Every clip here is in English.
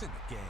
to the game.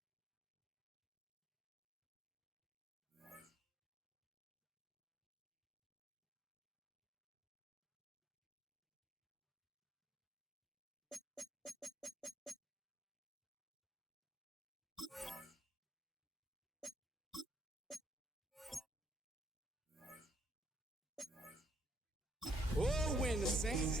Oh, when the saints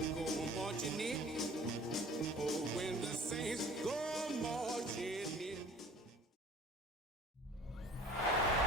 go marching in. Oh, when the saints go marching in.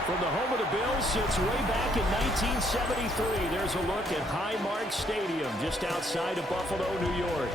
From the home of the Bills since way back in 1973, there's a look at Highmark Stadium just outside of Buffalo, New York.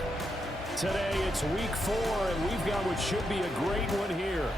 Today it's week 4, and we've got what should be a great one here.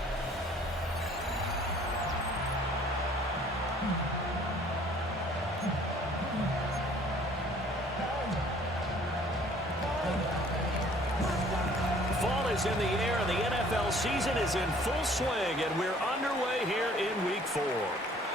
Fall is in the air, and the NFL season is in full swing, and we're underway here in week 4.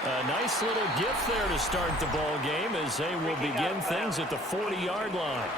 A nice little gift there to start the ball game as they will begin things at the 40-yard line.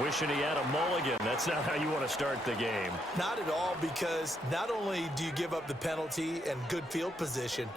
Wishing he had a mulligan. That's not how you want to start the game. Not at all, because not only do you give up the penalty and good field position,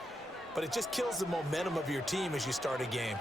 but it just kills the momentum of your team as you start a game.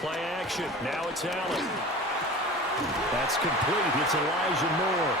Play action. Now it's Allen. That's complete. It's Elijah Moore.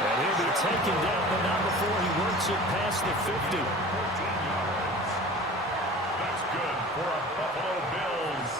And he'll be taken down, but not before he works it past the 50. That's good for a Buffalo Bills.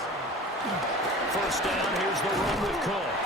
First down, here's the run with Cook.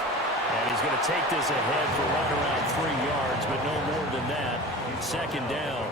And he's going to take this ahead for right around 3 yards, but no more than that. Second down.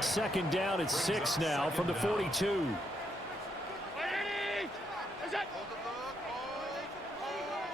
Second down at 6 now from the 42.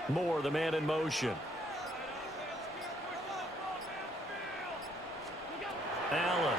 Moore, the man in motion. Allen.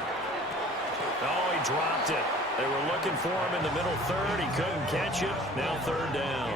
Oh, he dropped it. They were looking for him in the middle third. He couldn't catch it. Now third down.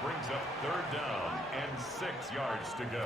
Brings up third down and 6 yards to go.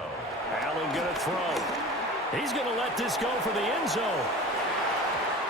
Allen going to throw. He's going to let this go for the end zone.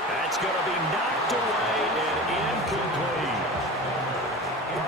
That's going to be knocked away and incomplete.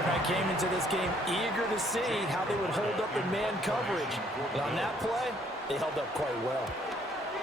I came into this game eager to see how they would hold up in man coverage. And on that play, they held up quite well.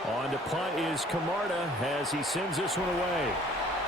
On to punt is Camarda as he sends this one away.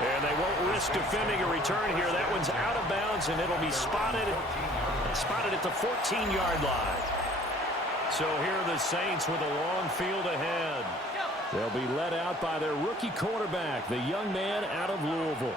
And they won't risk defending a return here. That one's out of bounds, and it'll be spotted at the 14-yard line. So here are the Saints with a long field ahead. They'll be led out by their rookie quarterback, the young man out of Louisville.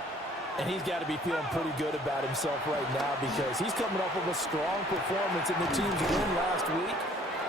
And he's got to be feeling pretty good about himself right now because he's coming up with a strong performance in the team's win last week.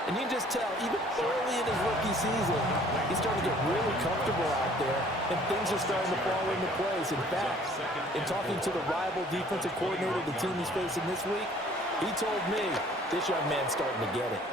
And you can just tell, even early in his rookie season, he's starting to get really comfortable out there, and things are starting to fall into place. In fact, in talking to the rival defensive coordinator the team he's facing this week, he told me this young man's starting to get it.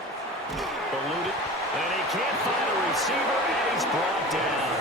Eluded, and he can't find a receiver, and he's brought down.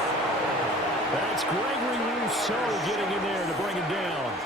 That's Gregory Rousseau getting in there to bring him down.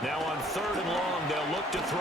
Now on third and long, they'll look to throw.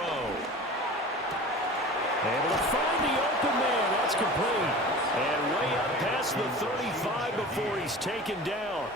Able to find the open man. That's complete. And way up past the 35 before he's taken down.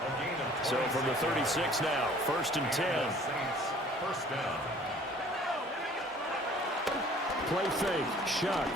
So from the 36 now, first and 10. First down. Play fake, Shuck.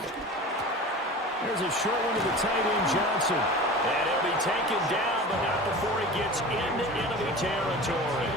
There's a short one to the tight end, Johnson. And he'll be taken down, but not before he gets into enemy territory.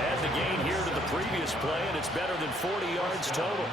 Had the gain here to the previous play, and it's better than 40 yards total.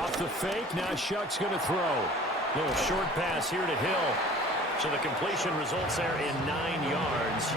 Off the fake, now Shuck's going to throw. Little short pass here to Hill. So the completion results there in 9 yards.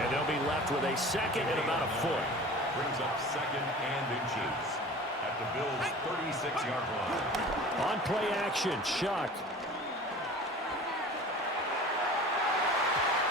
And they'll be left with a second and about a foot. Brings up second and inches at the Bills' 36-yard line. On play action, Shuck.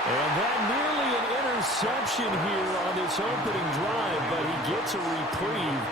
And that nearly an interception here on this opening drive, but he gets a reprieve.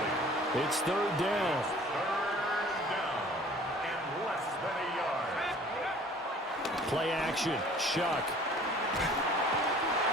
It's third down. Play action, Shuck.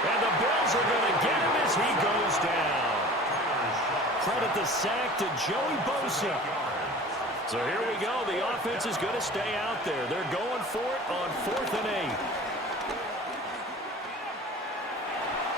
And the Bills are going to get him as he goes down. Credit the sack to Joey Bosa. So here we go. The offense is going to stay out there. They're going for it on 4th and 8.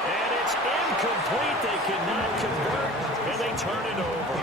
And it's incomplete. They cannot convert, and they turn it over.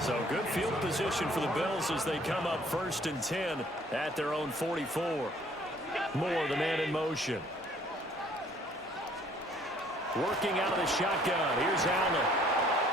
So good field position for the Bills as they come up 1st and 10 at their own 44. Moore, the man in motion. Working out of the shotgun. Here's Allen.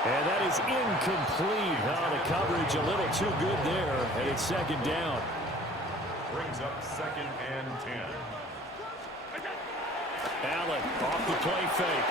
And that is incomplete. Oh, the coverage a little too good there, and it's 2nd down. Brings up 2nd and 10. Allen off the play fake.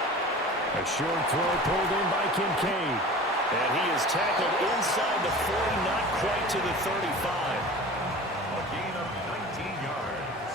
A short throw pulled in by Kincaid. And he is tackled inside the 40, not quite to the 35. A gain of 19 yards.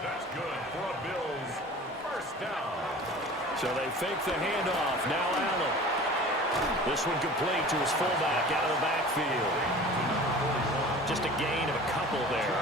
That's good for a Bills 1st down. So they fake the handoff. Now Allen. This one complete to his fullback out of the backfield. Just a gain of a couple there.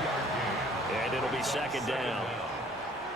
And it'll be 2nd down.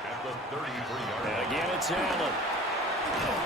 At the 33-yard line. And again, it's Allen.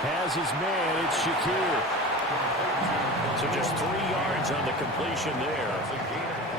Has his man. It's Shakir. So just 3 yards on the completion there.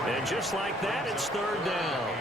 And just like that, it's 3rd down.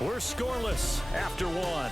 We're scoreless after 1.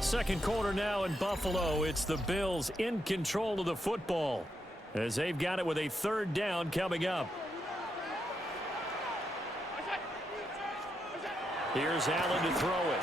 Second quarter now in Buffalo. It's the Bills in control of the football as they've got it with a 3rd down coming up. Here's Allen to throw it.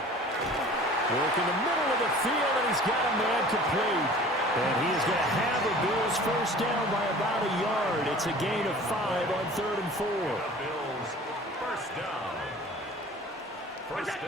Work in the middle of the field, and he's got a man complete. And he is going to have the Bills 1st down by about a yard. It's a gain of 5 on 3rd and 4. Bills 1st down.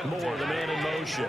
Moore, the man in motion.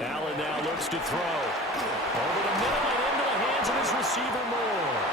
Allen now looks to throw. Over the middle and into the hands of his receiver, Moore.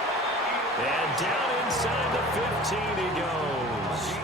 And down inside the 15 he goes.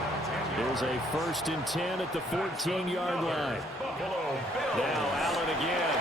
Here's a 1st and 10 at the 14-yard line. Now Allen again.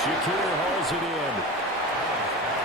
Shakir hauls it in.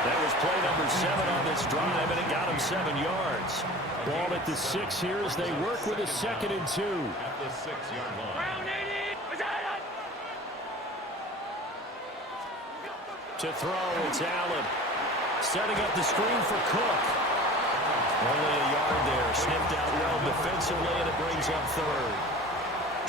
That was play number 7 on this drive, and it got him 7 yards. Ball at the 6 here as they work with a 2nd and 2. At the 6-yard line. To throw, it's Allen. Setting up the screen for Cook. Only a yard there. Snipped out well defensively, and it brings up 3rd.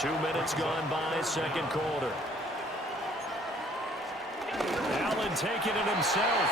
2 minutes gone by, 2nd quarter. Allen taking it himself.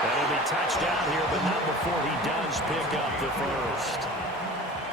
That'll be touched out here, but not before he does pick up the 1st.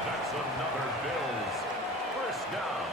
That's another Bills 1st down.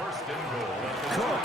1st and goal. Cook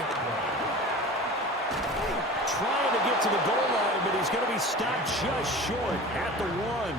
trying to get to the goal line, but he's going to be stopped just short at the 1.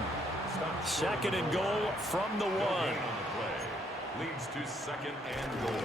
2nd and goal from the 1. Leads to 2nd and goal.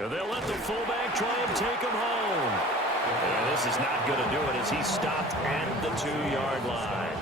And they'll let the fullback try and take him home. And this is not going to do it as he's stopped at the 2-yard line.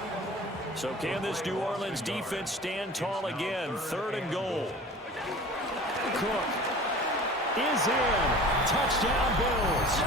So can this New Orleans defense stand tall again? 3rd and goal. Cook is in. Touchdown, Bills.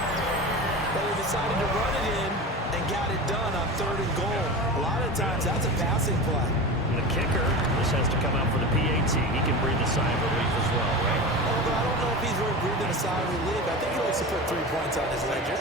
They decided to run it in and got it done on 3rd and goal. A lot of times that's a passing play. The kicker, this has to come out for the PAT. He can breathe a sigh of relief as well, right? Although I don't know if he's really breathing a sigh of relief. I think he likes to put 3 points on his ledger.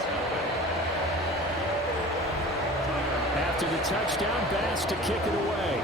After the touchdown, Bass to kick it away.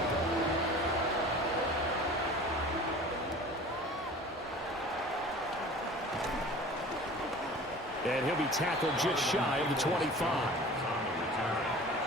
And he'll be tackled just shy of the 25.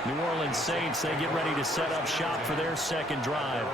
New Orleans Saints, they get ready to set up shop for their second drive.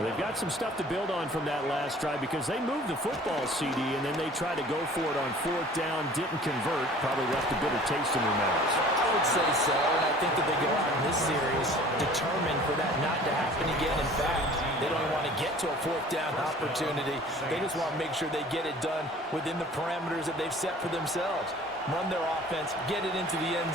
They've got some stuff to build on from that last drive because they moved the football, CD, and then they tried to go for it on fourth down, didn't convert, probably left a bitter taste in their mouths. I would say so, and I think that they go out in this series determined for that not to happen again. In fact, they don't even want to get to a fourth down opportunity. They just want to make sure they get it done within the parameters that they've set for themselves. Run their offense, get it into the end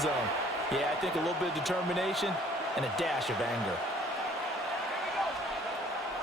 zone. Yeah, I think a little bit of determination and a dash of anger.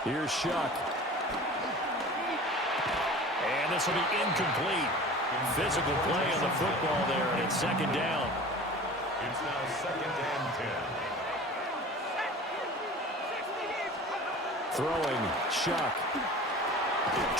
Here's Shuck. And this will be incomplete. Physical play on the football there, and it's second down. It's now second and 10. Throwing, Shuck.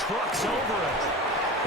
Trucks over it.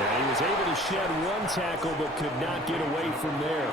And he was able to shed one tackle but could not get away from there.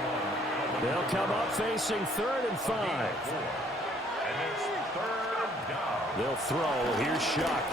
They'll come up facing 3rd and 5. And it's third down. They'll throw. Here's Shuck.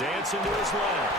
Dancing to his left.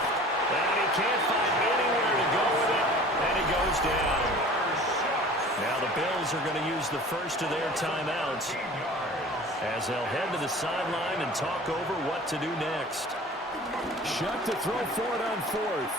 And he can't find anywhere to go with it. And he goes down. Now the Bills are going to use the first of their timeouts as they'll head to the sideline and talk over what to do next. Shuck to throw for it on 4th.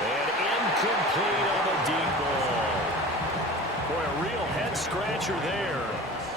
And incomplete on the deep ball. Boy, a real head-scratcher there.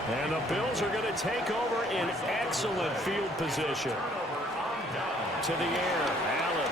And the Bills are going to take over in excellent field position. To the air, Allen.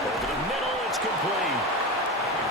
Over the middle, it's complete.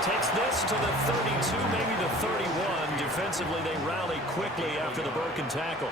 Takes this to the 32, maybe the 31. Defensively, they rally quickly after the broken tackle.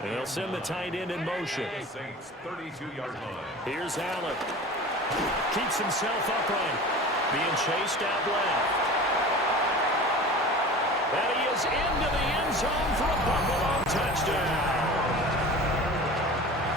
And they'll send the tight end in motion. 32-yard line. Here's Allen. Keeps himself upright. Being chased out left. And he is into the end zone for a Buffalo touchdown.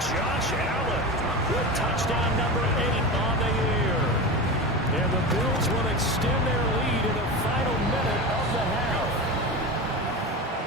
Josh Allen with touchdown number 8 on the year. And the Bills will extend their lead in the final minute of the half.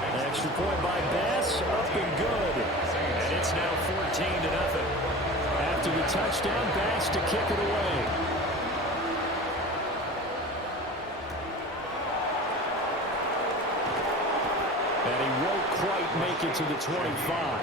An extra point by Bass, up and good. And it's now 14-0. After the touchdown, Bass to kick it away. And he won't quite make it to the 25.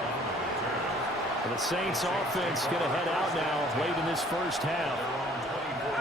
And the Saints offense going to head out now late in this first half.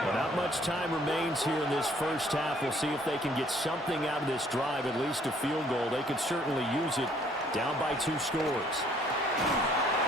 Well, not much time remains here in this first half. We'll see if they can get something out of this drive, at least a field goal. They could certainly use it down by 2 scores.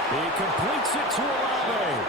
He completes it to Olave.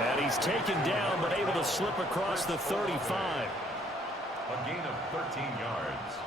And he's taken down but able to slip across the 35. A gain of 13 yards.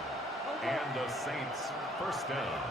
And the Saints first down.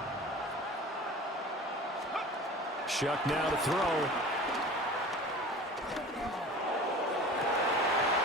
Shuck now to throw.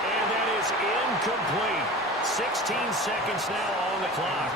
And that is incomplete. 16 seconds now on the clock.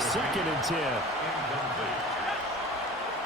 Second and 10. Incomplete.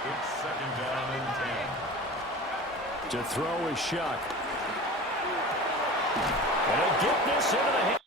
It's second down and 10. To throw is Shuck. And he'll get this into the hands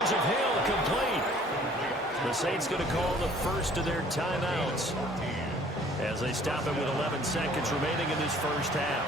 of Hill, complete. The Saints going to call the first of their timeouts as they stop it with 11 seconds remaining in this first half.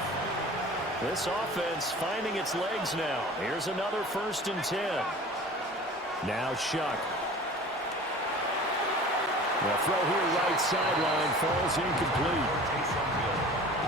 This offense finding its legs now. Here's another 1st and 10. Now Shuck. The throw here right sideline falls incomplete.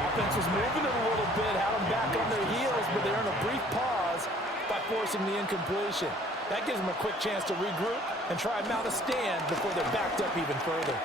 Offense was moving it a little bit, had them back on their heels, but they earned a brief pause by forcing the incompletion. That gives them a quick chance to regroup and try and mount a stand before they're backed up even further.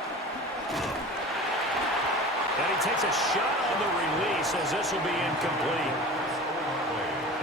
And he takes a shot on the release as this will be incomplete.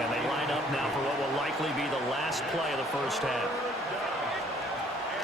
And they line up now for what will likely be the last play of the first half.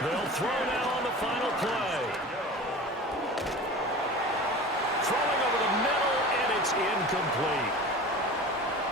They'll throw now on the final play. Throwing over the middle, and it's incomplete.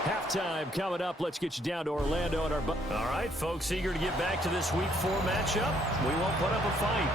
Halftime coming up. Let's get you down to Orlando. All right, folks, eager to get back to this Week 4 matchup. We won't put up a fight.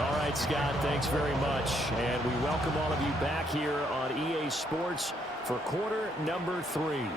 All right, Scott, thanks very much. And we welcome all of you back here on EA Sports for quarter number 3.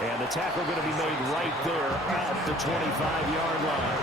And the tackle going to be made right there at the 25-yard line.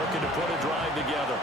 Working to put a drive together.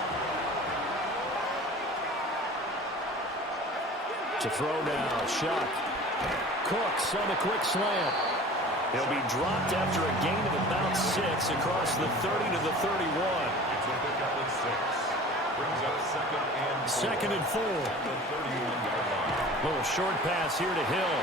To throw now, Shuck. Cooks on the quick slant. He'll be dropped after a gain of about 6 across the 30 to the 31. It's a pickup of 6. Brings up second and 4. Little short pass here to Hill.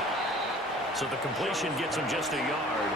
So the completion gets him just a yard.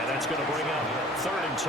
And that's going to bring up 3rd and 2.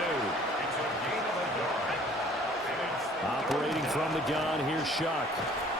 Operating from the gun, here's Shuck.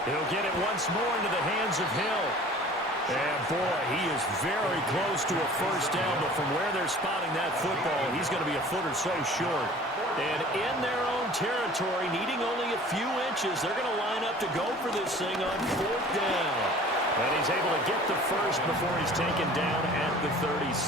He'll get it once more into the hands of Hill. And boy, he is very close to a first down, but from where they're spotting that football, he's going to be a foot or so short. And in their own territory, needing only a few inches, they're going to line up to go for this thing on 4th down. And he's able to get the first before he's taken down at the 36.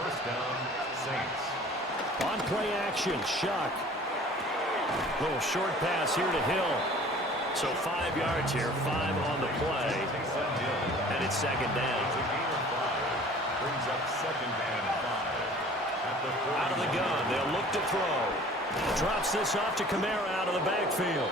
First down, Saints. On play action, Shuck. Little short pass here to Hill. So 5 yards here, 5 on the play. And it's 2nd down. Brings up 2nd and 5. Out of the gun, they'll look to throw. Drops this off to Kamara out of the backfield.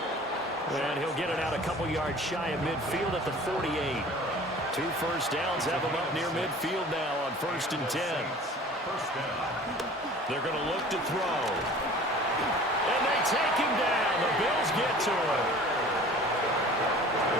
And he'll get it out a couple yards shy of midfield at the 48. 2 first downs have him up near midfield now on 1st and 10. First down. They're going to look to throw. And they take him down. The Bills get to him.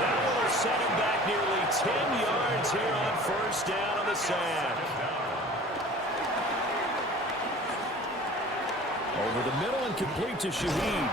That one will set him back nearly 10 yards here on 1st down on the sack. Over the middle and complete to Shaheed.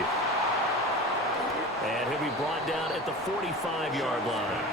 And he'll be brought down at the 45-yard line.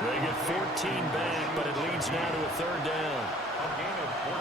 They get 14 back, but it leads now to a 3rd down. A gain of 14.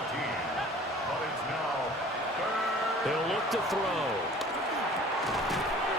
But it's now 3rd. They'll look to throw.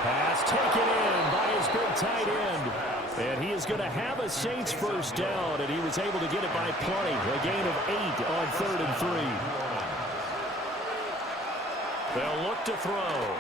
Pass taken in by his big tight end. And he is going to have a Saints first down, and he was able to get it by plenty. A gain of 8 on 3rd and 3. They'll look to throw.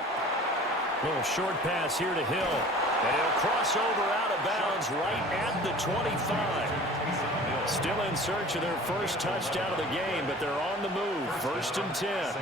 Little short pass here to Hill. And he'll cross over out of bounds right at the 25. Still in search of their first touchdown of the game, but they're on the move. 1st and 10.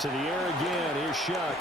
To the air again. Here's Shuck.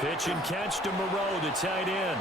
Pitch and catch to Moreau, the tight end.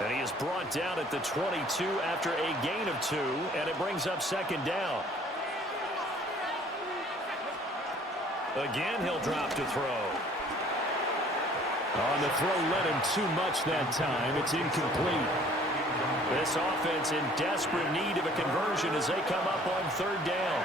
And he is brought down at the 22 after a gain of 2, and it brings up 2nd down. Again, he'll drop to throw. On the throw, led him too much that time. It's incomplete. This offense in desperate need of a conversion as they come up on 3rd down.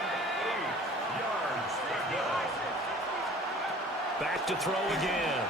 Back to throw again.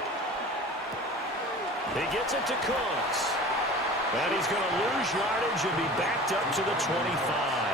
He gets it to Cooks. And he's going to lose yardage and be backed up to the 25.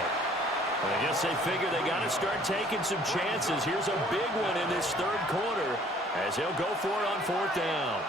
I guess they figure they got to start taking some chances. Here's a big one in this 3rd quarter as he'll go for it on 4th down.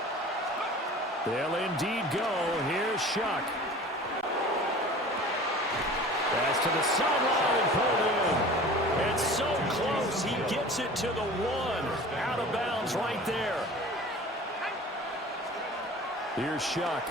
They'll indeed go. Here's Shuck. Pass to the sideline and pulled in. It's so close. He gets it to the 1. Out of bounds right there. Here's Shuck.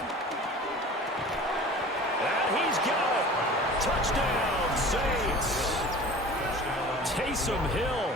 And he's got it. Touchdown, Saints. Taysom Hill,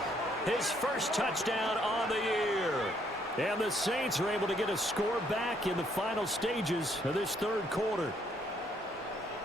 his first touchdown on the year. And the Saints are able to get a score back in the final stages of this 3rd quarter.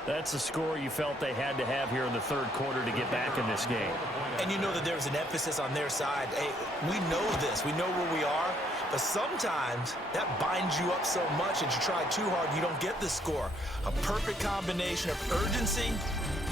That's the score you felt they had to have here in the 3rd quarter to get back in this game. And you know that there's an emphasis on their side. Hey, we know this. We know where we are. But sometimes that binds you up so much that you try too hard, you don't get the score. A perfect combination of urgency,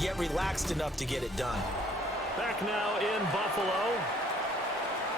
yet relaxed enough to get it done. Back now in Buffalo,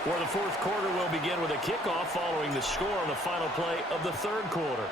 where the 4th quarter will begin with a kickoff following the score on the final play of the 3rd quarter.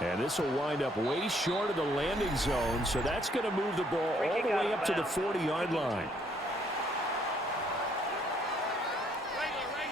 And this will wind up way short of the landing zone, so that's going to move the ball all the way up to the 40-yard line.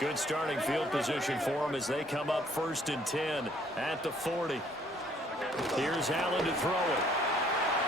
Good starting field position for them as they come up 1st and 10 at the 40. Here's Allen to throw it.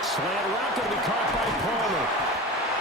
Slant route going to be caught by Palmer.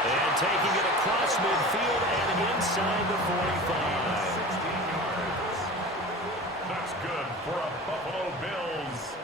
And taking it across midfield and inside the 45. That's good for a Buffalo Bills.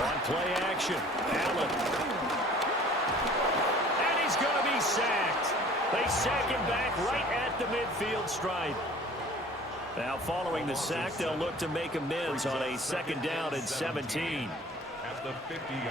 On play action, Allen. And he's going to be sacked. They sack him back right at the midfield stripe. Now following the sack, they'll look to make amends on a second down and 17.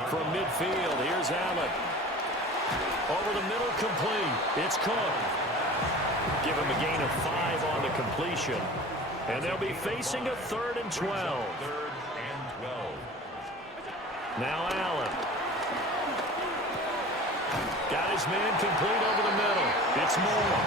From midfield, here's Allen. Over the middle, complete. It's Cook. Give him a gain of 5 on the completion. And they'll be facing a 3rd and 12. Now Allen. Got his man complete over the middle. It's Moore.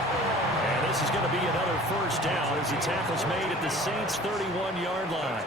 And this is going to be another first down as the tackle's made at the Saints' 31-yard line.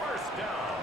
First down.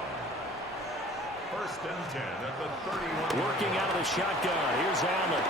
First and 10 at the 31. Working out of the shotgun. Here's Allen.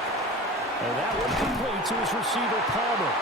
And that one complete to his receiver, Palmer.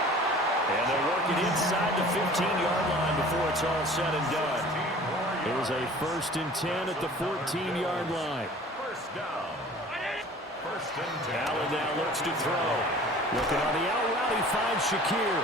And they're working inside the 15-yard line before it's all said and done. It was a 1st and 10 at the 14-yard line. First down. First and 10. Allen now looks to throw. Looking on the out route, he finds Shakir.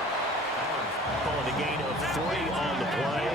Calling a gain of 3 on the play.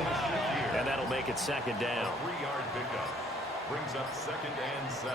And that'll make it second down. 3-yard pickup. Brings up 2nd and 7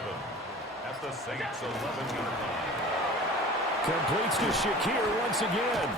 at the Saints' 11-yard line. Completes to Shakir once again.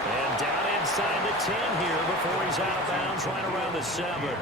And down inside the 10 here before he's out of bounds right around the 7.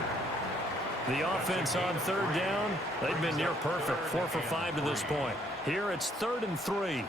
The offense on 3rd down, they've been near perfect. 4 for 5 to this point. Here it's 3rd and 3.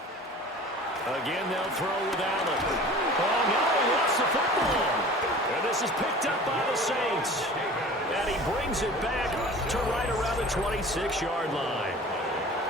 Again, they'll throw with Allen. Oh, no, he lost the football. And this is picked up by the Saints. And he brings it back to right around the 26-yard line.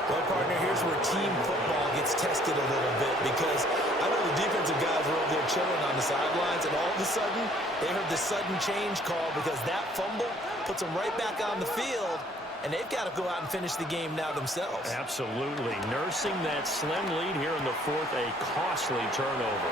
Well, partner, here's where team football gets tested a little bit because I know the defensive guys were over there chilling on the sidelines, and all of a sudden, they heard the sudden change call because that fumble puts them right back on the field, and they've got to go out and finish the game now themselves. Absolutely. Nursing that slim lead here in the 4th, a costly turnover.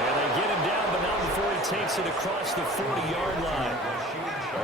And they get him down, but not before he takes it across the 40-yard line.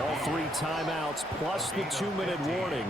All 3 timeouts plus the 2-minute warning.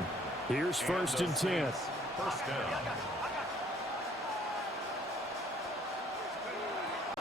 Here's 1st and 10. First down.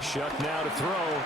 Shuck now to throw.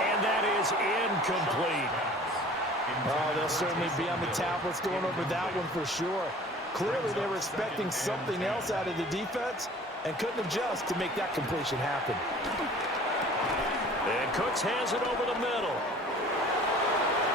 And that is incomplete. Oh, they'll certainly be on the tablets going over that one for sure. Clearly, they were expecting something else out of the defense and couldn't adjust to make that completion happen. And Cooks has it over the middle.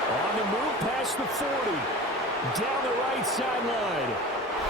On the move past the 40. Down the right sideline.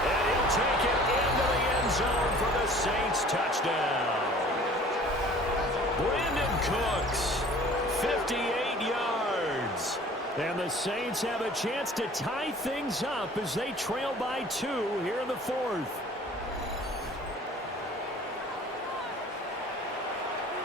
And he'll take it into the end zone for the Saints touchdown. Brandon Cooks, 58 yards. And the Saints have a chance to tie things up as they trail by 2 here in the 4th.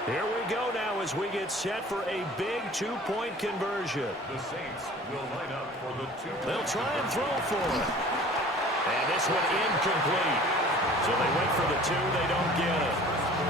Here we go now as we get set for a big 2-point conversion. The Saints will line up for the 2-point. They'll try and throw for it. And this one incomplete. So they wait for the 2, they don't get it.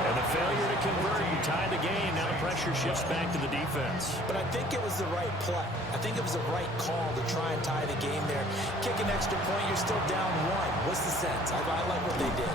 And the failure to convert, you tie the game. Now the pressure shifts back to the defense. But I think it was the right play. I think it was the right call to try and tie the game there. Kick an extra point, you're still down 1. What's the sense? I like what they did.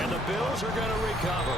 And the Bills are going to recover.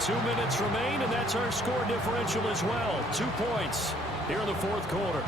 2 minutes remain, and that's our score differential as well. 2 points here in the 4th quarter.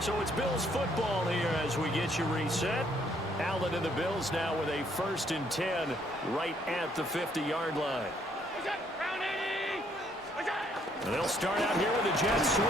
So it's Bills football here as we get you reset. Allen and the Bills now with a 1st and 10 right at the 50-yard line. And they'll start out here with a jet sweep.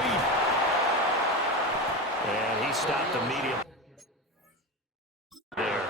And he stopped immediately there.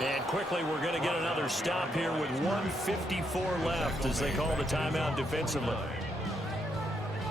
And quickly, we're going to get another stop here with 1:54 left as they call the timeout defensively.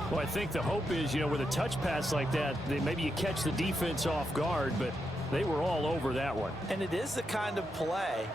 Well, I think the hope is, with a touch pass like that, maybe you catch the defense off guard, but they were all over that one. And it is the kind of play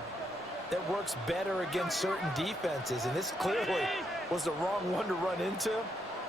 that works better against certain defenses, and this clearly was the wrong one to run into.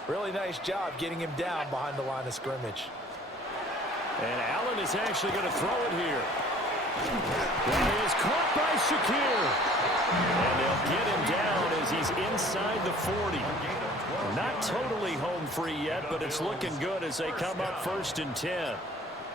Really nice job getting him down behind the line of scrimmage. And Allen is actually going to throw it here. That is caught by Shakir. And they'll get him down as he's inside the 40. Not totally home free yet, but it's looking good as they come up 1st and 10.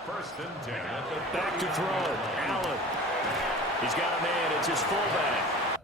First and 10. Back to throw. Allen. He's got a man. It's his fullback.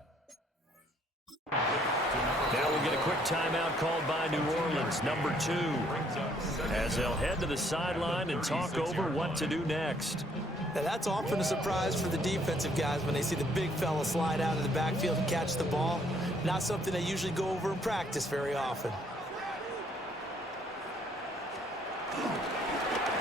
Now we'll get a quick timeout called by New Orleans, number 2, as they'll head to the sideline and talk over what to do next. Now, that's often a surprise for the defensive guys when they see the big fella slide out of the backfield and catch the ball. Not something they usually go over in practice very often.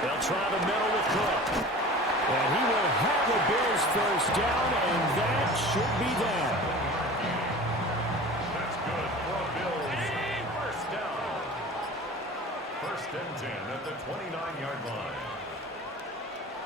They'll try the middle with Cook. And he will have the Bills first down, and that should be that. That's good for a Bills first down. First and 10 at the 29-yard line.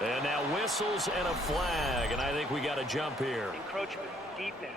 And now whistles and a flag, and I think we got a jump here. Encroachment, defense.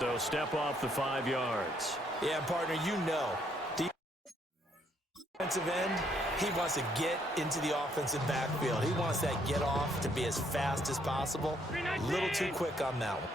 So step off the 5 yards. Yeah, partner, you know. Defensive end, he wants to get into the offensive backfield. He wants that get off to be as fast as possible. A little too quick on that one.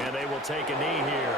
And they will take a knee here.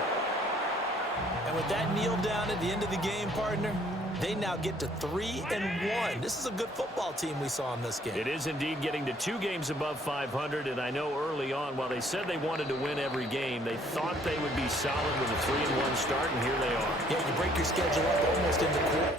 And with that kneel down at the end of the game, partner, they now get to 3-1. This is a good football team we saw in this game. It is indeed getting to 2 games above 500, and I know early on, while they said they wanted to win every game, they thought they would be solid with a 3-1 start, and here they are. Yeah, you break your schedule up almost into quarter.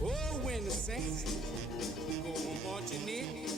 Oh, when the saints go marching in.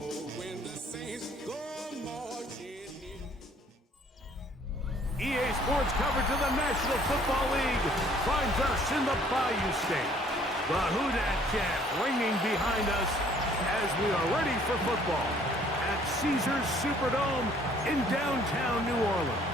Oh, when the saints go marching in. EA Sports coverage of the National Football League finds us in the Bayou State. The Who Dat chant ringing behind us as we are ready for football at Caesars Superdome in downtown New Orleans.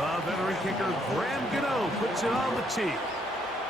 The veteran kicker Graham Gano puts it on the tee.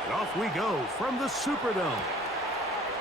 And off we go from the Superdome.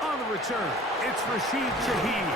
On the return, it's Rashid Shaheed.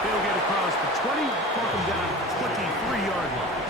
He'll get across the 20, walk him down to the 23-yard line.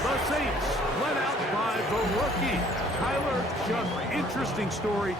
The Saints led out by the rookie, Tyler Junk. Interesting story.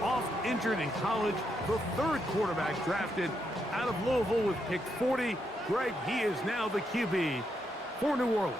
Oft injured in college, the 3rd quarterback drafted out of Louisville with pick 40. Greg, he is now the QB for New Orleans.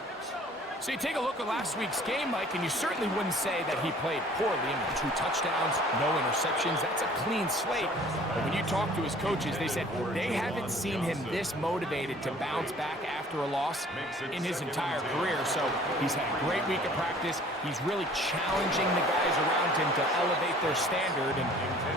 So you take a look at last week's game, Mike, and you certainly wouldn't say that he played poorly. 2 touchdowns, no interceptions. That's a clean slate. But when you talk to his coaches, they said they haven't seen him this motivated to bounce back after a loss in his entire career. So he's had a great week of practice. He's really challenging the guys around him to elevate their standard. And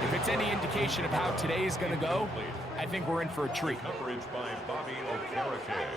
if it's any indication of how today is going to go, I think we're in for a treat. Coverage by Bobby Okereke.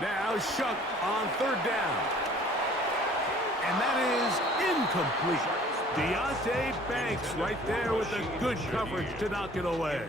Now Shuck on 3rd down. And that is incomplete. Deontay Banks right there with a good coverage to knock it away.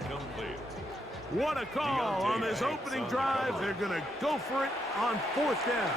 What a call on this opening drive. They're going to go for it on 4th down.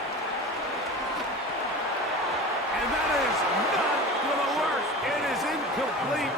And that is not going to work. It is incomplete.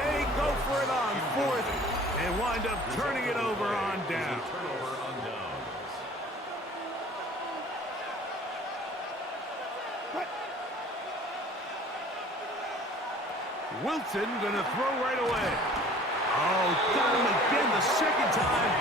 They go for it on 4th and wind up turning it over on down. Wilson going to throw right away. Oh, got him again the 2nd time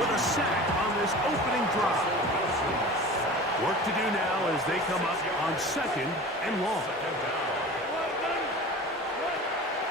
with a sack on this opening drive. Work to do now as they come up on 2nd and long.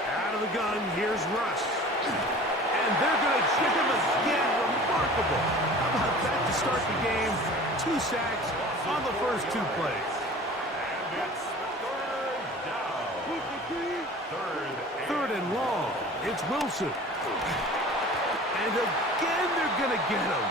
Out of the gun, here's Russ. And they're going to chip him again. Remarkable. How about that to start the game? 2 sacks on the first 2 plays. And it's 3rd down. 3rd and long. It's Wilson. And again, they're going to get him.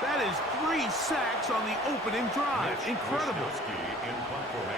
That is 3 sacks on the opening drive. Incredible.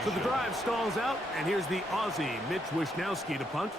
So the drive stalls out, and here's the Aussie, Mitch Wishnowsky, to punt.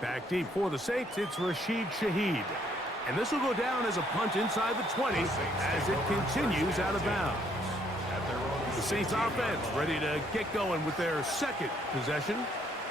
Back deep for the Saints, it's Rashid Shaheed. And this will go down as a punt inside the 20 as it continues out of bounds. The Saints offense ready to get going with their 2nd possession.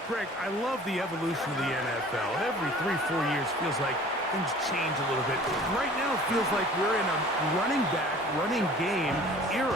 Greg, I love the evolution of the NFL. Every 3-4 years feels like things change a little bit. Right now it feels like we're in a running back, running game era.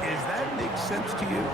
Does that make sense to you?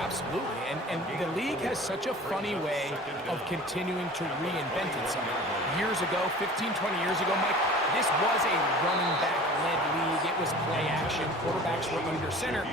Absolutely, and the league has such a funny way of continuing to reinvent itself. Years ago, 15, 20 years ago, Mike, this was a running back-led league. It was play action. Quarterbacks were under center.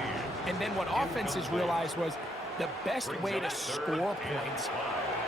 And then what offenses realized was the best way to score points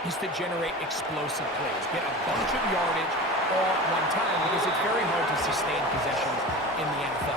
is to generate explosive plays. Get a bunch of yardage all at one time because it's very hard to sustain possessions in the NFL.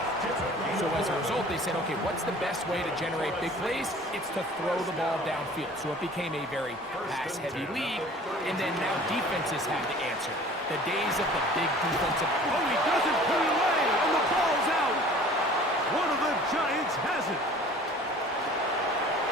So as a result, they said, okay, what's the best way to generate big plays? It's to throw the ball downfield. So it became a very pass-heavy league, and then now defenses had to answer. The days of the big defensive... Oh, he doesn't put it away, and the ball's out. One of the Giants has it.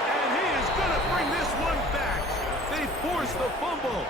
And he is going to bring this one back. They force the fumble.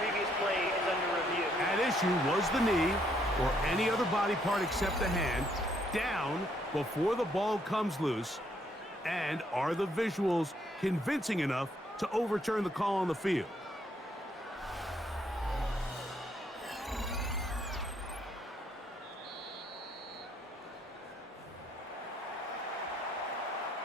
Previous play is under review. At issue was the knee, or any other body part except the hand, down before the ball comes loose. And are the visuals convincing enough to overturn the call on the field?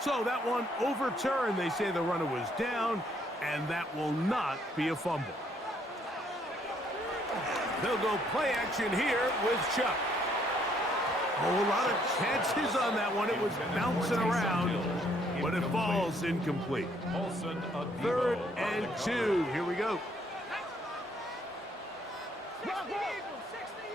So that one overturned. They say the runner was down, and that will not be a fumble. They'll go play action here with Chuck. Oh, a lot of chances on that one. It was bouncing around, but it falls incomplete. 3rd and 2. Here we go.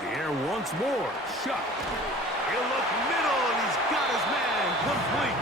The air once more. Chuck. He'll look middle, and he's got his man complete.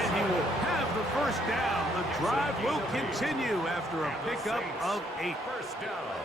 And he will have the first down. The drive will continue after a pickup of 8. First down.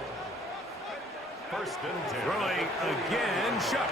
First and 10. Throwing again, Chuck.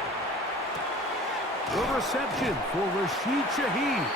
The reception for Rashid Shaheed.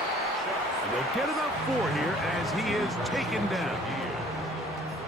And they'll get about 4 here as he is taken down.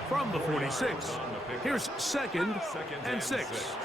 From the 46, here's 2nd and 6.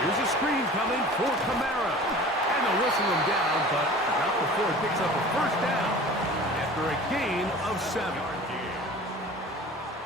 Here's a screen coming for Kamara. And they'll whistle him down, but not before he picks up a first down after a gain of 7.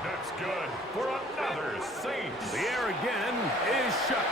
That's good for another Saints. The air again is shut.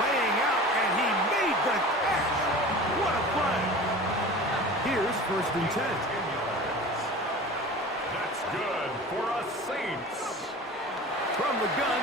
Laying out, and he made the catch. What a play. Here's 1st and 10. That's good for a Saints. From the gun,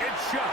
it's shut.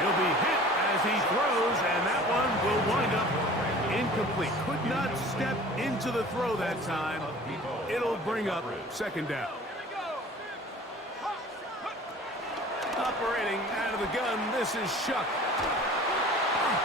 He'll be hit as he throws, and that one will wind up incomplete. Could not step into the throw that time. It'll bring up 2nd down. Operating out of the gun, this is Shuck.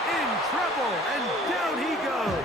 In trouble, and down he goes.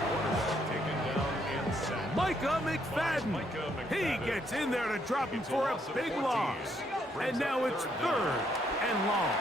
Micah McFadden. He gets in there to drop him for a big loss. And now it's 3rd and long.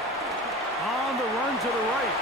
On the run to the right.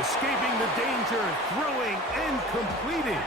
Escaping the danger, throwing and completing.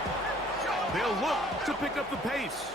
They'll look to pick up the pace.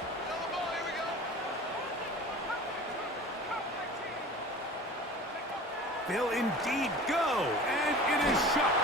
They'll indeed go, and it is shut.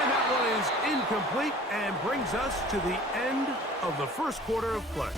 And that one is incomplete and brings us to the end of the 1st quarter of play.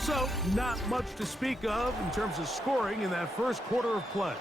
So, not much to speak of in terms of scoring in that 1st quarter of play.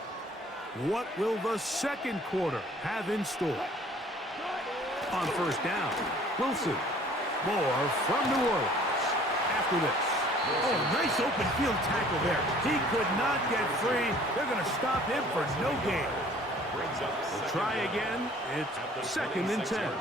What will the 2nd quarter have in store? On 1st down, Wilson. More from New Orleans. After this. Oh, nice open field tackle there. He could not get free. They're going to stop him for no gain. We'll try again. It's 2nd and 10.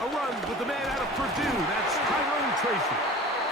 A run with the man out of Purdue. That's Tyrone Tracy.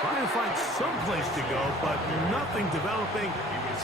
Trying to find some place to go, but nothing developing.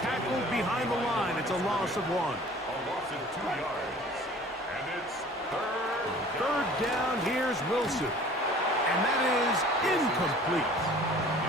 Tackled behind the line. It's a loss of 1. A loss of 2 yards. And it's 3rd down. Here's Wilson. And that is incomplete.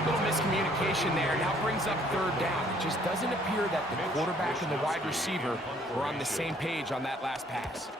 Little miscommunication there. Now brings up 3rd down. It just doesn't appear that the quarterback and the wide receiver were on the same page on that last pass.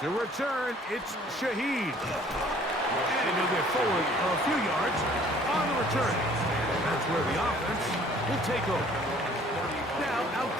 To return, it's Shaheed. And he'll get forward a few yards on the return. And that's where the offense will take over.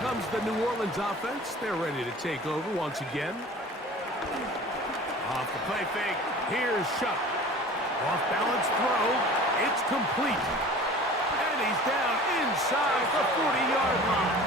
comes the New Orleans offense. They're ready to take over once again. Off the play fake. Here's Shuck. Off-balance throw. It's complete. And he's down inside the 40-yard line.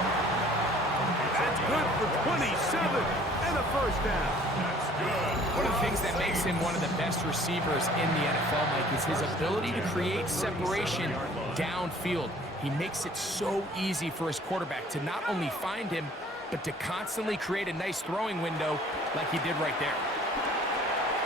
That's good for 27 and a first down. That's good. One of the things that makes him one of the best receivers in the NFL, Mike, is his ability to create separation downfield. He makes it so easy for his quarterback to not only find him, but to constantly create a nice throwing window like he did right there.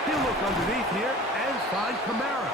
He'll look underneath here and find Kamara.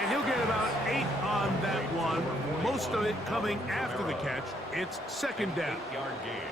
And he'll get about 8 on that one. Most of it coming after the catch. It's second down. 8-yard gain.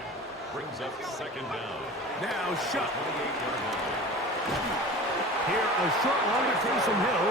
Brings up second down. Now Shuck. 28-yard line. Here a short one to Taysom Hill.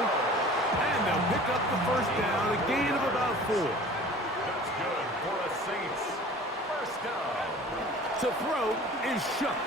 And they'll pick up the first down. A gain of about 4. That's good for the Saints. First down. To throw is Shuck.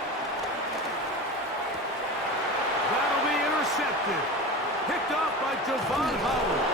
That'll be intercepted. Picked off by Javon Howard.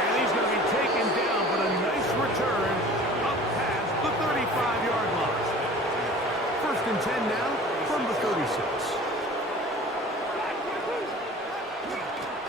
And he's going to be taken down, but a nice return up past the 35-yard line. First and 10 now from the 36.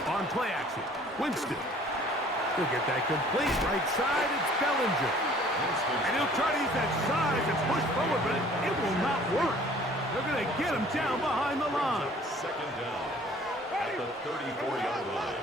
On play action, Winston. He'll get that complete. Right side, it's Bellinger. And he'll try to use that size and push forward, but it will not work. They're going to get him down behind the line. Second down at the 34-yard line.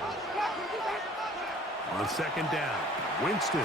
On second down, Winston.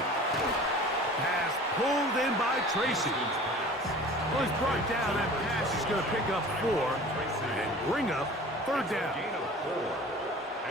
Pass pulled in by Tracy. Well, he's brought down. That pass is going to pick up 4 and bring up third down. Gain of 4.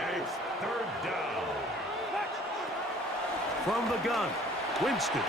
And it's third down. From the gun, Winston.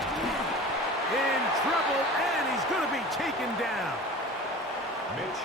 In trouble, and he's going to be taken down.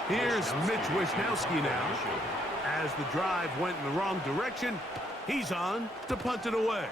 Here's Mitch Wisnowski now. As the drive went in the wrong direction, he's on to punt it away.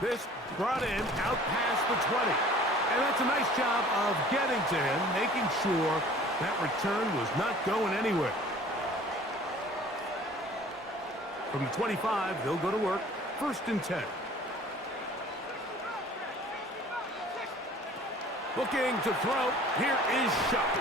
This brought in out past the 20. And that's a nice job of getting to him, making sure that return was not going anywhere. From the 25, they'll go to work. First and 10. Looking to throw. Here is Shuck.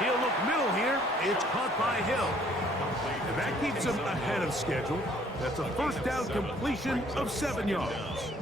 He'll look middle here. It's caught by Hill. And that keeps him ahead of schedule. That's a first down completion of 7 yards.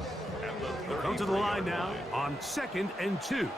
Come to the line now on second and 2.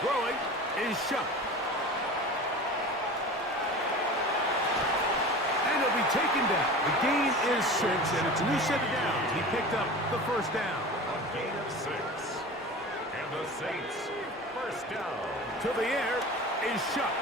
Throwing is Shuck. And he'll be taken down. The gain is 6, and it's a new set of downs. He picked up the first down. A gain of 6. And the Saints, first down. To the air is Shuck.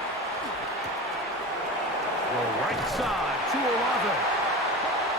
The right side to Olave.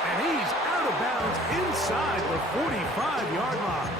And he's out of bounds inside the 45-yard line.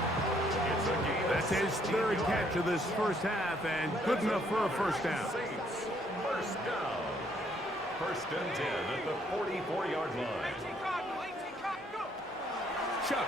It's a gain. That's his third catch of this first half, and good enough for a first down. Saints, first down. First and 10 at the 44-yard line. Shuck.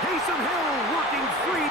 Taysom Hill working free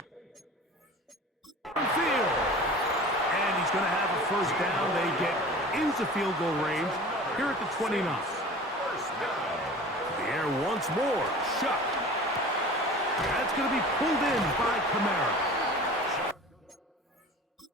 on field. And he's going to have a first down. They get into field goal range here at the 29. First down. The air once more. Shuck. That's going to be pulled in by Kamara.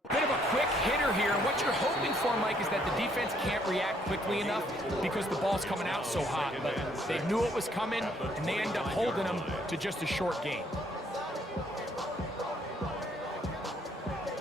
Bit of a quick hitter here. And what you're hoping for, Mike, is that the defense can't react quickly enough because the ball's coming out so hot. But they knew it was coming, and they end up holding them to just a short gain.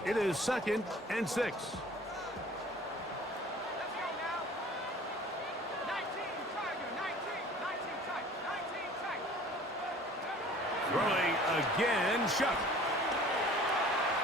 It is second and 6. Throwing again, Shuck.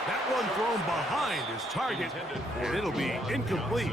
That one thrown behind his target, and it'll be incomplete.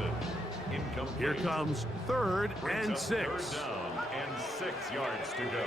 Here comes third and 6. Third down and 6 yards to go.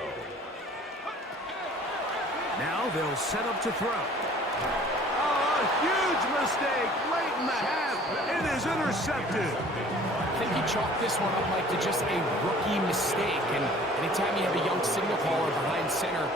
Now they'll set up to throw. Oh, a huge mistake late in the half. It is intercepted. I think he chalked this one up, Mike, to just a rookie mistake. And anytime you have a young signal caller behind center,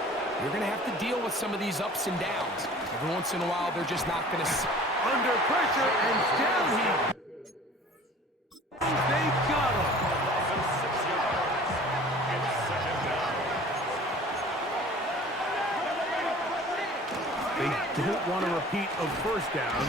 you're going to have to deal with some of these ups and downs. Every once in a while, they're just not going to... Under pressure, and down he... They got him. Loss of 6 yards. It's second down. want a repeat of first down,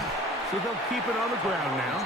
so they'll keep it on the ground now.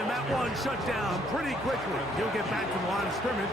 And that one shut down pretty quickly. He'll get back to the line of scrimmage,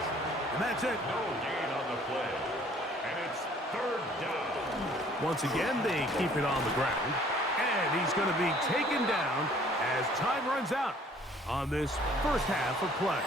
and that's it. No gain on the play. And it's third down. Once again, they keep it on the ground. And he's going to be taken down as time runs out on this first half of play.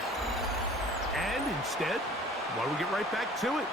And instead, why don't we get right back to it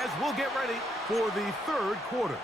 as we'll get ready for the third quarter.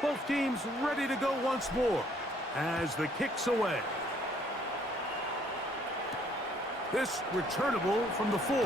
Both teams ready to go once more as the kick's away. This returnable from the 4.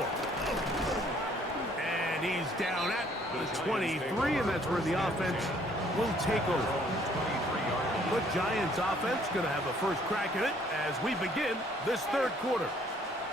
And he's down at the 23, and that's where the offense will take over. The Giants offense going to have a first crack at it as we begin this third quarter.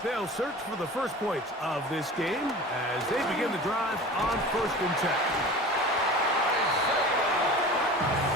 They'll search for the first points of this game as they begin the drive on 1st and 10.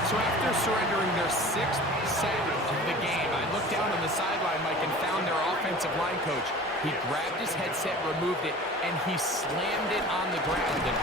So after surrendering their 6th sack of the game, I looked down on the sideline, Mike, and found their offensive line coach. He grabbed his headset, removed it, and he slammed it on the ground. And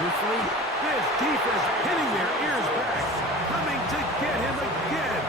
truthfully, this defense hitting their ears back, coming to get him again.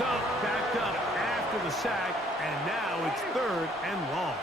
So backed up after the sack, and now it's 3rd and long.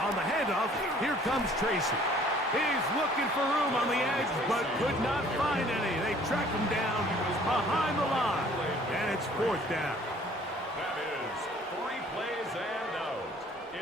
On the handoff, here comes Tracy. He's looking for room on the edge, but could not find any. They track him down behind the line, and it's 4th down. That is 3 plays and out.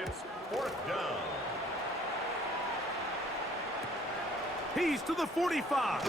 It's 4th down. He's to the 45.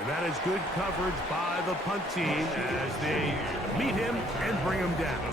And that is good coverage by the punt team as they meet him and bring him down.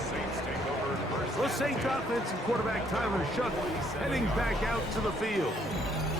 The Saints offense and quarterback Tyler Shough heading back out to the field.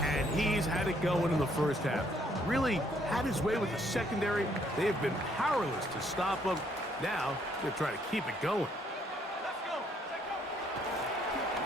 And he's had it going in the first half. Really had his way with the secondary. They have been powerless to stop him. Now, they're trying to keep it going.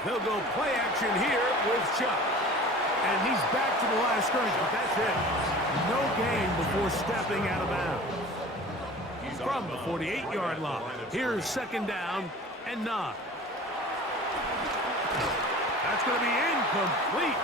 They'll go play action here with Shough. And he's back to the line of scrimmage, but that's it. No gain before stepping out of bounds. From the 48-yard line, here's 2nd down and 9. That's going to be incomplete.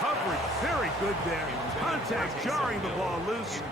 Coverage very good there. Contact jarring the ball loose.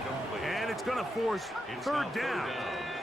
And it's going to force 3rd down.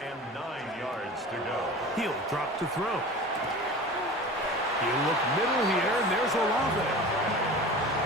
And 9 yards to go. He'll drop to throw. He'll look middle here, and there's Olave.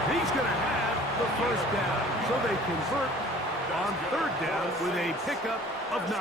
He's going to have the first down. So they convert on 3rd down with a pickup of 9.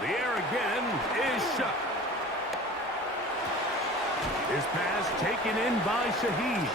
The air again is Shough. His pass taken in by Shaheed.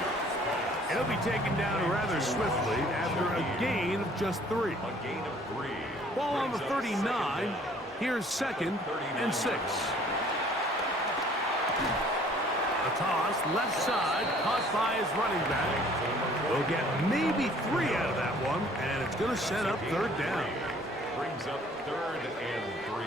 It'll be taken down rather swiftly after a gain of just 3. A gain of 3. Ball on the 39. Here's 2nd and 6. A toss, left side, caught by his running back. We'll get maybe 3 out of that one, and it's going to set up 3rd down. Brings up 3rd and 3.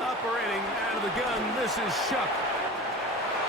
Operating out of the gun, this is Shough.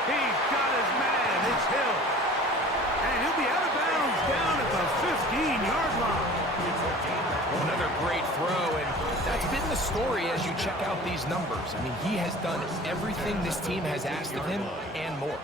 He's got his man, it's Hill. And he'll be out of bounds down at the 15-yard line. another great throw, and that's been the story as you check out these numbers. I mean, he has done everything this team has asked of him and more.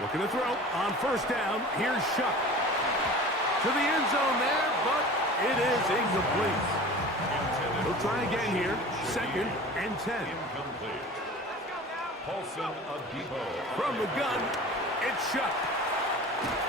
Looking to throw on 1st down. Here's Shough. To the end zone there, but it is incomplete. He'll try again here. 2nd and 10. From the gun, it's Shough.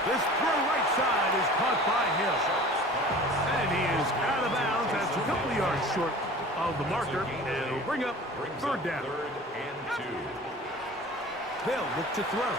This throw right side is caught by Hill. And he is out of bounds. That's a couple of yards short of the marker. And it'll bring up 3rd down. They'll look to throw.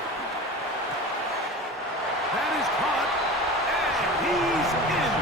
That is caught, and he's in.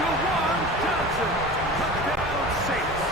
Jawan Johnson, touchdown Saints.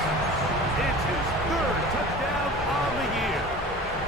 It's his 3rd touchdown on the year.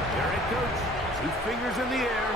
Their head coach, 2 fingers in the air.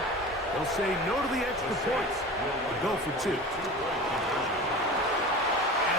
They'll say no to the extra points and go for 2. And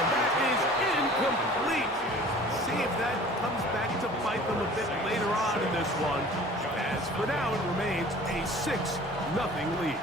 that is incomplete. See if that comes back to bite them a bit later on in this one. As for now, it remains a 6-0 lead.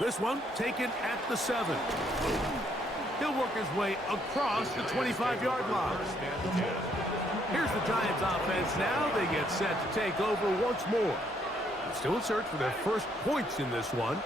This one taken at the 7. He'll work his way across the 25-yard line. Here's the Giants offense now. They get set to take over once more. Still in search for their first points in this one.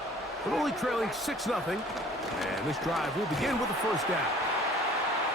They're only trailing 6-0. And this drive will begin with a first down.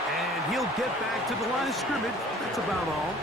And he'll get back to the line of scrimmage. That's about all.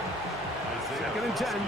2nd and 10. A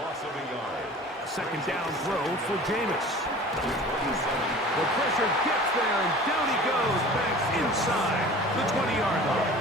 loss of a yard. Second down throw for Jameis. The pressure gets there, and down he goes back inside the 20-yard line.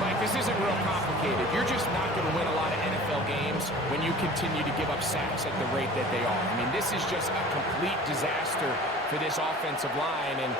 Mike, this isn't real complicated. You're just not going to win a lot of NFL games when you continue to give up sacks at the rate that they are. I mean, this is just a complete disaster for this offensive line, and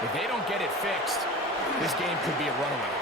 if they don't get it fixed, this game could be a runaway.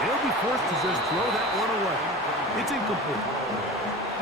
They'll be forced to just throw that one away. It's incomplete.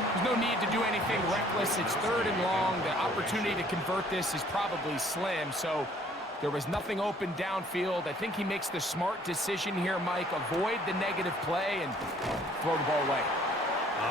There's no need to do anything reckless. It's 3rd and long. The opportunity to convert this is probably slim, so there was nothing open downfield. I think he makes the smart decision here, Mike. Avoid the negative play and throw the ball away.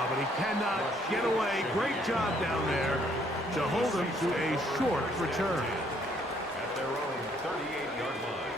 But he cannot get away. Great job down there to hold him to a short return. At their own 38-yard line.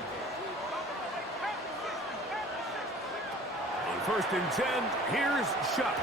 1st and 10, here's Shuck.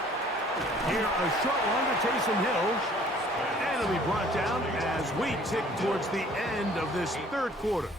Here, a short one to Taysom Hill. And it'll be brought down as we tick towards the end of this 3rd quarter.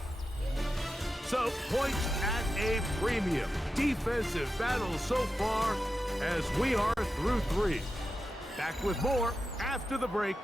So, points at a premium. Defensive battle so far as we are through 3. Back with more after the break.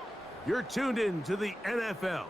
You're tuned in to the NFL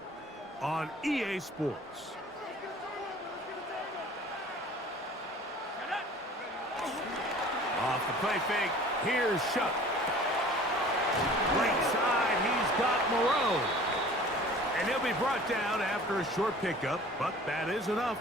on EA Sports. Off the play fake, here's Shuck. Right side, he's got Moreau. And he'll be brought down after a short pickup, but that is enough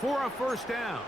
for a first down.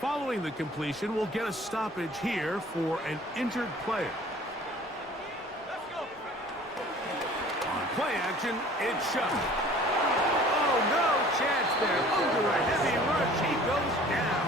Following the completion, we'll get a stoppage here for an injured player. On play action, it's Shuck. Oh, no chance there. Under a heavy rush, he goes down.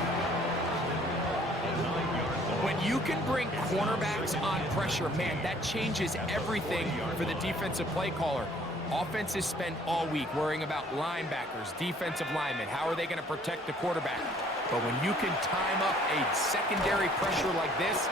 When you can bring cornerbacks on pressure, man, that changes everything for the defensive play caller. Offenses spend all week worrying about linebackers, defensive linemen. How are they going to protect the quarterback? But when you can time up a secondary pressure like this,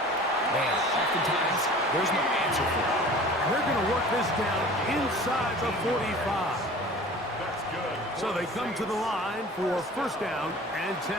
man, oftentimes there's no answer for it. They're going to work this down inside the 45. That's good. So they come to the line for first down and 10.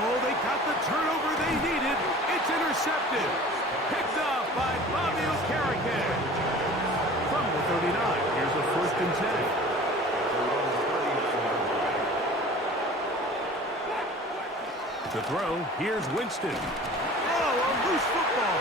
Oh, they got the turnover they needed. It's intercepted. Picked up by Bobby Okereke. From the 39, here's a 1st and 10. To throw, here's Winston. Oh, a loose football.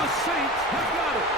The Saints have got it.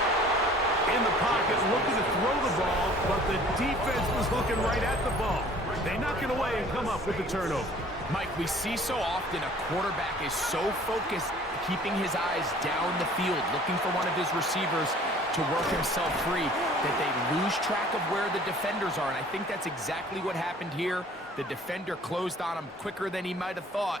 In the pocket, looking to throw the ball, but the defense was looking right at the ball. They knock it away and come up with the turnover. Mike, we see so often a quarterback is so focused, keeping his eyes down the field, looking for one of his receivers to work himself free, that they lose track of where the defenders are. And I think that's exactly what happened here. The defender closed on him quicker than he might have thought,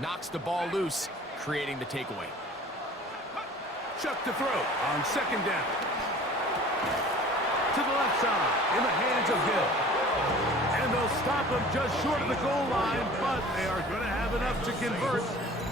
knocks the ball loose, creating the takeaway. Chuck to throw on 2nd down. To the left side, in the hands of Hill. And they'll stop him just short of the goal line, but they are going to have enough to convert.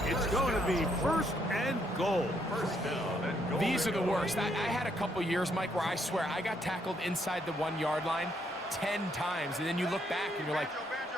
It's going to be 1st and goal. First down and goal. These are the worst. I had a couple years, Mike, where I swear I got tackled inside the 1-yard line 10 times, and then you look back and you're like,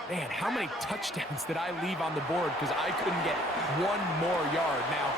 man, how many touchdowns did I leave on the board because I couldn't get one more yard now?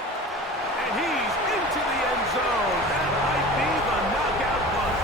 And he's into the end zone. That might be the knockout punch.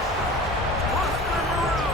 Buster Moreau.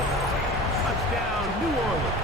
Touchdown, New Orleans.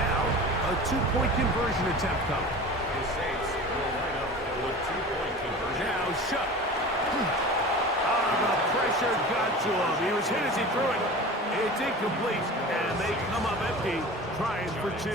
Now, a 2-point conversion attempt coming. The Saints will line up for a 2-point conversion. Now, Shuck. The pressure got to him. He was hit as he threw it. It's incomplete, and they come up empty, trying for 2.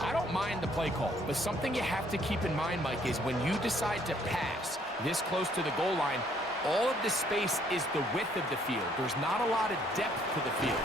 I don't mind the play call, but something you have to keep in mind, Mike, is when you decide to pass this close to the goal line, all of the space is the width of the field. There's not a lot of depth to the field.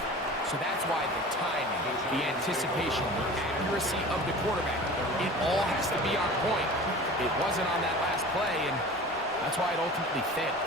So that's why the timing, the anticipation, the accuracy of the quarterback, it all has to be on point. It wasn't on that last play, and that's why it ultimately failed.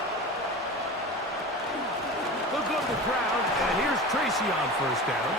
on the ground, and here's Tracy on first down.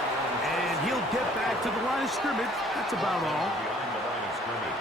And he'll get back to the line of scrimmage. That's about all. Behind the line of scrimmage.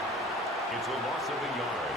It's a loss of a yard.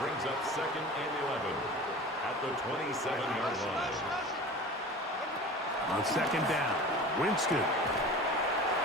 Brings up 2nd and 11 at the 27-yard line. On second down, Winston.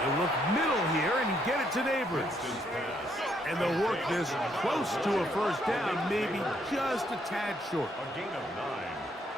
He'll look middle here and get it to Neighbors. And they'll work this close to a first down, maybe just a tad short. A gain of 9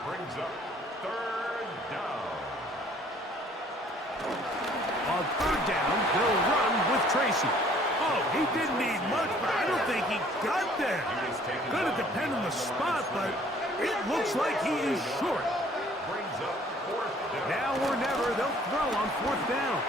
brings up 3rd down. On 3rd down, they'll run with Tracy. Oh, he didn't need much, but I don't think he got there. Gonna depend on the spot, but it looks like he is short. Brings up 4th down. Now or never, they'll throw on 4th down.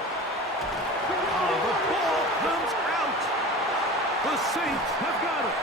Oh, the ball comes out. The Saints have got it.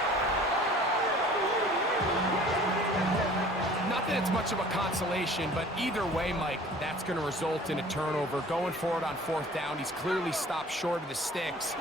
Not that it's much of a consolation, but either way, Mike, that's going to result in a turnover. Going forward on 4th down, he's clearly stopped short of the sticks.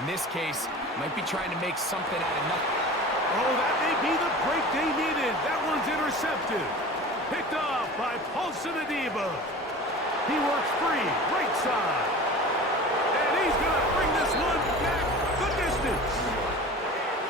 In this case, might be trying to make something out of nothing. Oh, that may be the break they needed. That one's intercepted. Picked off by Paulson Adeba. He works free, right side. And he's going to bring this one back the distance.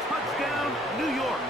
Touchdown, New York.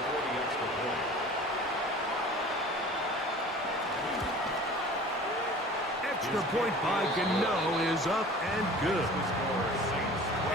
Extra point by Gano is up and good.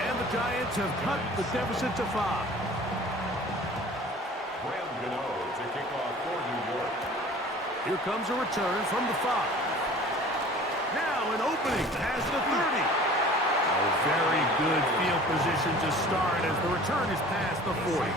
And the Giants have cut the deficit to 5. Gano to kick off for New York. Here comes a return from the 5. Now an opening past the 30. A very good field position to start as the return is past the 40.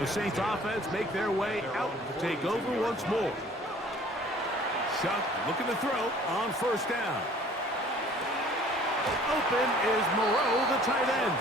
The Saints offense make their way out to take over once more. Chuck looking to throw on 1st down. Open is Moreau, the tight end.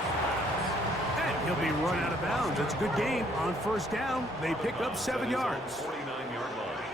And he'll be run out of bounds. That's a good gain on 1st down. They pick up 7 yards. 49-yard line.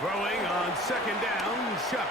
Throwing on 2nd down, Chuck.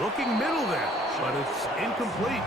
Looking middle there, but it's incomplete.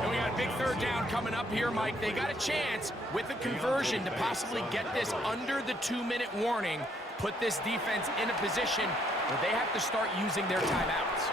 And we got a big 3rd down coming up here, Mike. They got a chance with a conversion to possibly get this under the 2-minute warning, put this defense in a position where they have to start using their timeouts.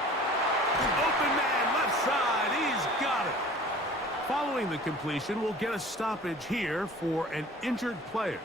Open man, left side, he's got it. Following the completion, we'll get a stoppage here for an injured player.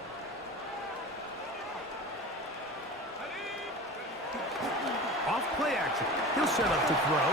Off play action. He'll set up to throw.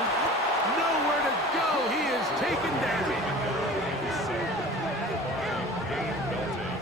Nowhere to go. He is taken down.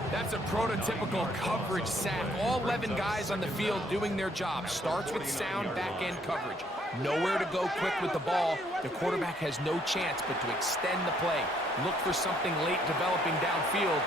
That's a prototypical coverage sack. All 11 guys on the field doing their job. Starts with sound back-end coverage. Nowhere to go quick with the ball. The quarterback has no chance but to extend the play. Look for something late developing downfield.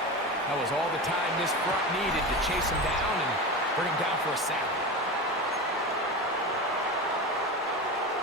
That was all the time this front needed to chase him down and bring him down for a sack.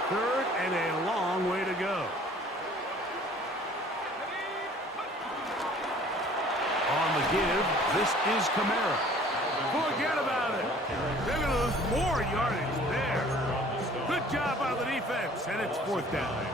3rd and a long way to go. On the give, this is Kamara. Forget about it. They're going to lose more yardage there. Good job by the defense, and it's 4th down.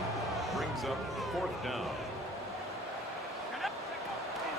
Brings up 4th down.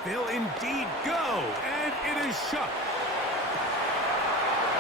They'll indeed go, and it is Shuck.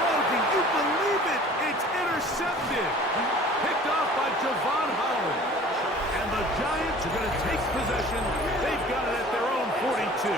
Oh, do you believe it? It's intercepted. Picked off by Javon Holland. And the Giants are going to take possession. They've got it at their own 42.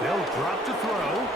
They'll drop to throw.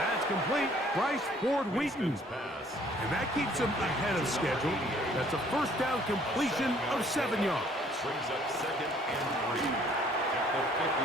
That's complete. Bryce Ford-Wheaton. And that keeps him ahead of schedule. That's a 1st down completion of 7 yards. Brings up 2nd and 3.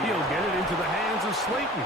He'll get it into the hands of Slayton.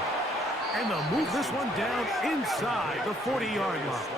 And they'll move this one down inside the 40-yard line.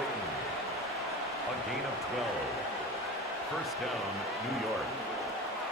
A gain of 12. 1st down, New York.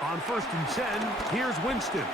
On 1st and 10, here's Winston.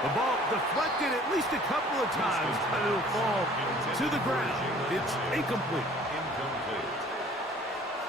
The ball deflected at least a couple of times, but it'll fall to the ground. It's incomplete. Incomplete.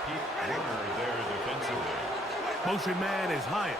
Keith Warner there defensively. Motion man is Hyatt.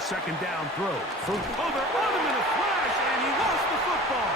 2nd down throw. Oh, they're on him in a flash, and he lost the football.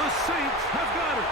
The Saints have got it.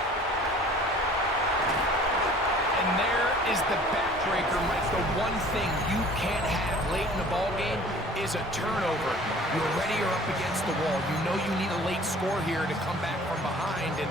And there is the backbreaker, Mike. The one thing you can't have late in the ball game is a turnover. You're already up against the wall. You know you need a late score here to come back from behind, and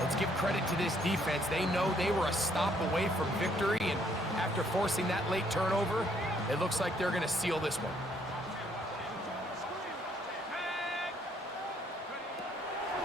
let's give credit to this defense. They know they were a stop away from victory, and after forcing that late turnover, it looks like they're going to seal this one.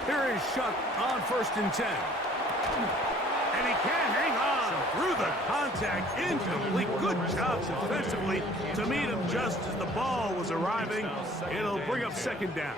Here is Shuck on 1st and 10. And he can't hang on through the contact. Incomplete. Good job defensively to meet him just as the ball was arriving. It'll bring up 2nd down.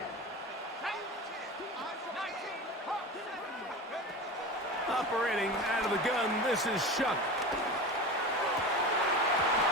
Operating out of the gun, this is Shuck.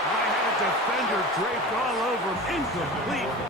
I had a defender draped all over him. Incomplete.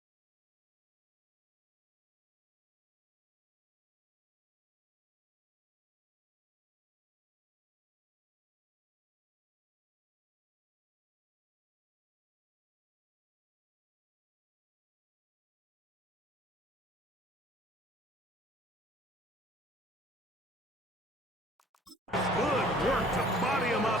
Good work to body him up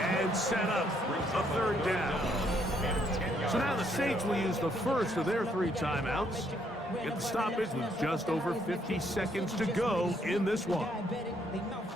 and set up a 3rd down. So now the Saints will use the first of their 3 timeouts. Get the stoppage with just over 50 seconds to go in this one.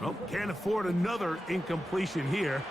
Well, can't afford another incompletion here.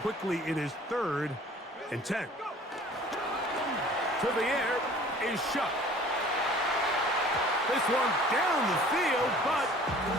Quickly, it is 3rd and 10. To the air is Shuck. This one down the field, but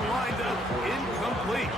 lined up incomplete.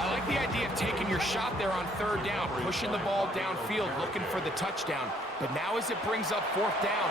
I like the idea of taking your shot there on 3rd down, pushing the ball downfield, looking for the touchdown. But now as it brings up 4th down,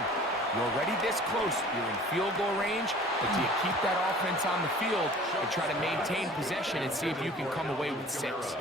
you're already this close. You're in field goal range, but do you keep that offense on the field and try to maintain possession and see if you can come away with 6?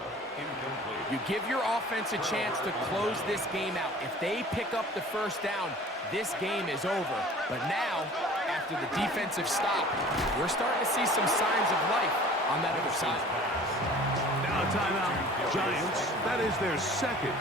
You give your offense a chance to close this game out. If they pick up the 1st down, this game is over. But now, after the defensive stop, we're starting to see some signs of life on that other side. Now a timeout, Giants. That is their 2nd.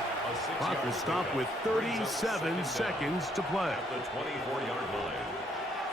Clock will stop with 37 seconds to play. The 24-yard line.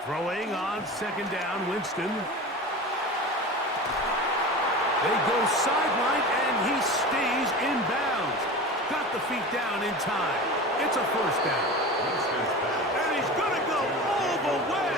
Throwing on 2nd down, Winston. They go sideline, and he stays in bounds. Got the feet down in time. It's a 1st down. And he's going to go all the way.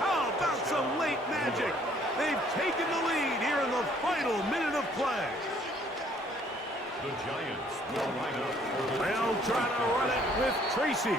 How about some late magic? They've taken the lead here in the final minute of play. The Giants will line up for the They'll try to run it with Tracy.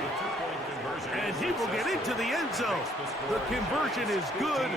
And he will get into the end zone. The conversion is good,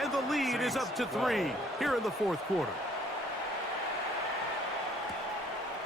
and the lead is up to 3 here in the 4th quarter.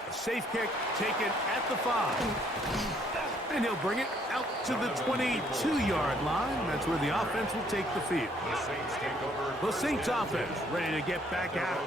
A safe kick taken at the 5. And he'll bring it out to the 22-yard line. That's where the offense will take the field. The Saints offense ready to get back out.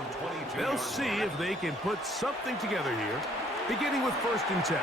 They'll see if they can put something together here, beginning with 1st and 10. A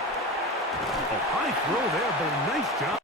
high throw there, but a nice job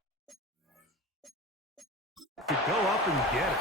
to go up and get it.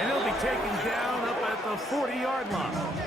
And he'll be taken down up at the 40-yard line.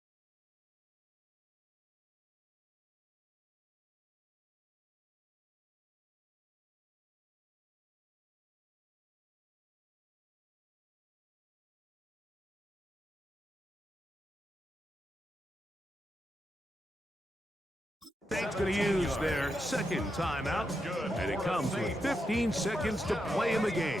State's going to use their second timeout, and it comes with 15 seconds to play in the game.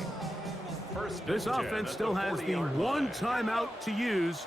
This offense still has the one timeout to use.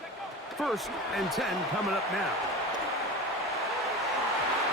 1st and 10 coming up now.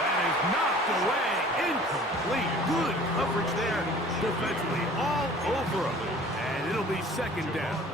That is knocked away. Incomplete. Good coverage there. Defensively all over him. And it'll be 2nd down.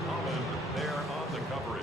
There on the coverage.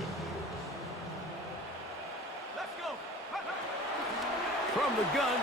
From the gun,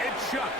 it's shut.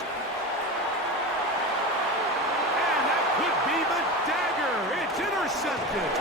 And that could be the dagger. It's intercepted.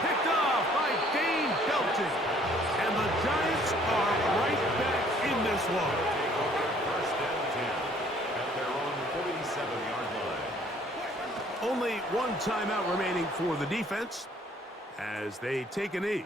Picked off by Dane Belton. And the Giants are right back in this one. 1st and 10 at their own 47-yard line. Only one timeout remaining for the defense as they take a knee.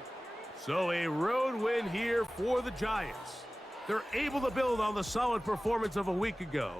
So a road win here for the Giants. They're able to build on the solid performance of a week ago,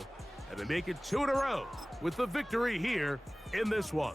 and they make it 2 in a row with the victory here in this one.